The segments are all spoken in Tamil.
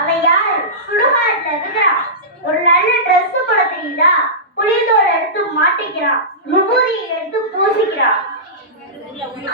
அவன் யாரு? சுடுகாட்டுல இருக்கிறான். ஒரு நல்ல ட்ரெஸ் போட தெரியுதா? புளிதோல் எடுத்து மாட்டிக்கிறான், விபூதியை எடுத்து பூசிக்கிறான்.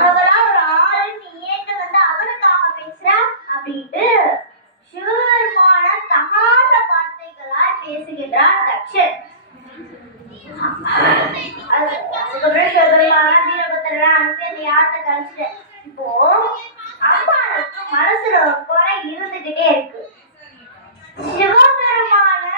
அவளா ஒரு ஆளு, நீ ஏன் வந்து அவனுக்காக பேசுற அப்படின்ட்டு சிவபெருமான தகாத வார்த்தைகளால் பேசுகின்றான் தட்சன். அதுக்கப்புறம் சிவபெருமான வீரபத்திரன் அனுப்பி அந்த யாத்தை கழிச்சிட்டு, இப்போ அம்பாளுக்கு மனசுல ஒரு குறை இருந்துகிட்டே இருக்கு. சிவபெருமான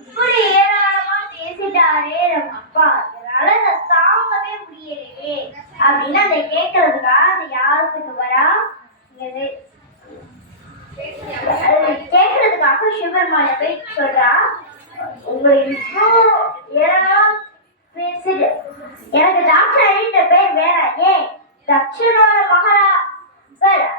இப்படி ஏராளமா பேசிட்டாரே நம்ம அப்பா, அதனால அதை தாங்கவே முடியலையே அப்படின்னு அதை கேட்கறதுக்காக அந்த யாகத்துக்கு வரா. கேட்கறதுக்காக சிவபெருமான போய் சொல்றா, உங்களை இப்போ ஏராளமா பேசுது, எனக்கு தாட்சாயின்ற பேர் வேற. ஏன்? தட்சனோட மகளா,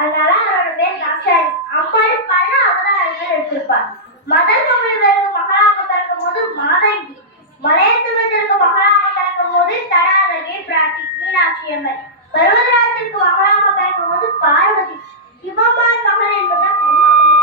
அதனால அவரோட பேர் தாட்சாயி. அம்பாள் பல அவதாரங்கள் எடுத்திருப்பார். மதன் கமலருக்கு மகளாக பிறக்கும் போது மாதங்கி, மலையத்துவத்திற்கு மகளாக பிறக்கும் போது தடாதகை பிராட்டி மீனாட்சி அம்மன், பர்வதராஜருக்கு மகளாக பிறக்கும் போது பார்வதி, சிவபான் மகள் என்பதுதான்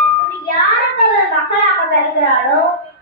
இப்படி யாருக்கு அவள் மகளாக பிறகுறாளோ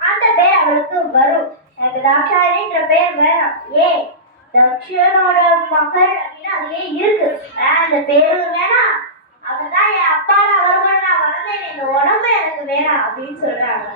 அந்த பேர் அவளுக்கு வரும். எனக்கு தாட்சாயின்ற பேர் வேணாம். ஏன்? தட்சனோட மகள் அப்படின்னு அதுலயே இருக்கு, அந்த பேரும் வேணாம், அவதான் என் அப்பால அவரோட நான் வளர்ந்தேன், இந்த உடம்பு எனக்கு வேணாம் அப்படின்னு சொல்றாங்க.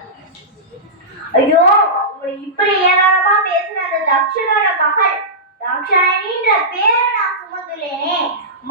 ஐயோ, உங்களை இப்படி ஏராளமா பேசுற அந்த தட்சனோட மகள் தாட்சாயினின்ற பேரை நான் சுமந்துள்ளேனே,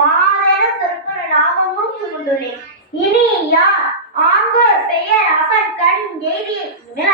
மாதன சொற்கிற நாமமும் சுமந்துள்ளேன். இனி யார் ஆண்கோர் பெயர் அப்பன் கண் எய்தி,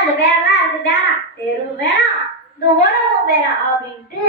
அந்த பேரெல்லாம் எனக்கு வேணாம், பேரும் வேணாம், இந்த உடம்பும் வேணாம் அப்படின்ட்டு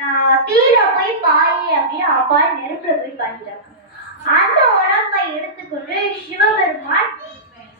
நான் தீர போய் பாயி அப்படின்னு அப்பா நெருப்புல போய் பாய்கிறாங்க. அந்த உடம்பை எடுத்துக்கொண்டு சிவபெருமான்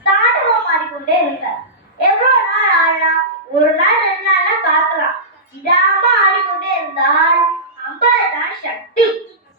தாண்டவம் ஆடிக்கொண்டே இருந்தார். எவ்வளவு நாள் ஆடலாம்? ஒரு நாள் 2 நாள்னா பார்க்கலாம். விடாம ஆடிக்கொண்டே இருந்தால் அம்பாள் தான் சக்தி.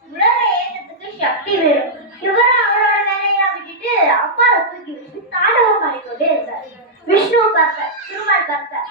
உலக ஏற்றத்துக்கு சக்தி வேணும். இவரும் அவரோட வேலையெல்லாம் விட்டுட்டு அம்பாளை தூக்கி வச்சு தாண்டவம் ஆடிக்கொண்டே இருந்தார். விஷ்ணு பார்த்தார், திருமால் பார்த்தார்.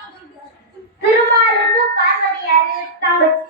திருமாலுக்கு பார்வதி யாரு? தங்கச்சி.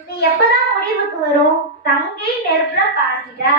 இது எப்பதான் முடிவுக்கு வரும்? தங்கை நெருப்புல பாஞ்சிட்டா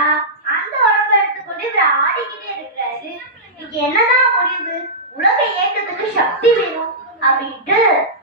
அந்த உடம்பை எடுத்துக்கொண்டு இவர் ஆடிக்கிட்டே இருக்கிறாரு. இதுக்கு என்னதான் முடிவு? உலக ஏற்றத்துக்கு சக்தி வேணும் அப்படின்ட்டு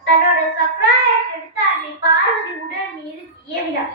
தன்னோட சக்கராயத்தை எடுத்து அன்னை பார்வதி உடல் மீது ஏவினார்.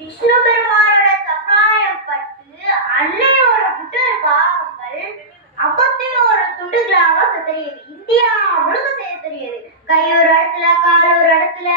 விஷ்ணு பெருமானோட சக்கராயம் பட்டு அன்னையோட புற்றல் பாவங்கள் 51 துண்டுகளாக சிதறியது. இந்தியா முழுக்க சிதறியது. கை ஒரு இடத்துல, கால் ஒரு இடத்துல,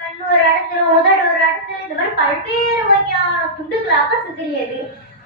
கண் ஒரு இடத்துல, உதடு ஒரு இடத்துல, இந்த மாதிரி பல்வேறு வகையான துண்டுகளாக சிதறியது.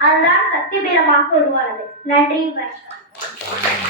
அதுதான் சக்தி பீடமாக உருவானது. நன்றி, வணக்கம்.